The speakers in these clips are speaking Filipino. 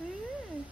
Mm.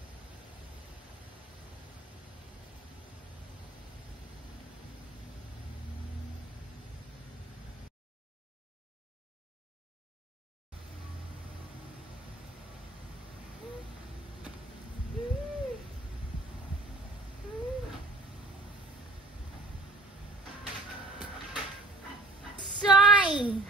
Sign.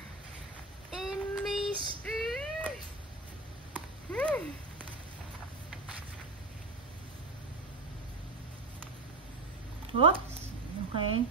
Image. Whoops. Okay.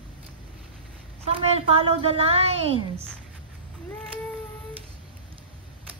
Samuel, follow the lines.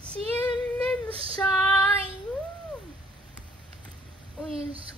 See you in the sign. Oh, yes.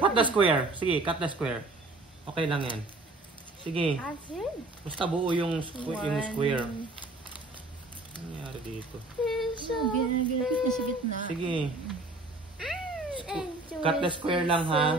Cut the square. Sige, cut the square. Okay lang yan. Sige. That's it. Basta buo yung square. Ano nangyari dito? Ginagapit niya sa gitna. Sige. Cut the square lang, ha?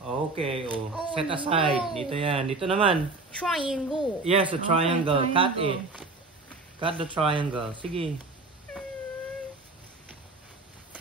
Okay, oh. Set aside. Dito yan. Dito naman. Triangle. Yes, a triangle. Okay, Cut triangle. it. Cut the triangle. Sige.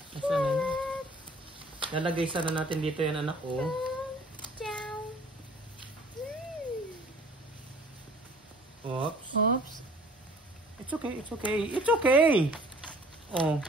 Nasaan na yun? Lalagay sana natin dito yan, anak, oh. Down. Oops. Oops. It's okay, it's okay. It's okay! Oh.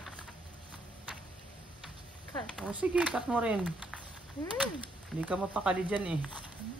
Cut. Oh, sige, cut mo rin. Hindi ka mapakali dyan, eh.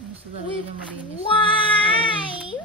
Gusto talaga na malinis. Why?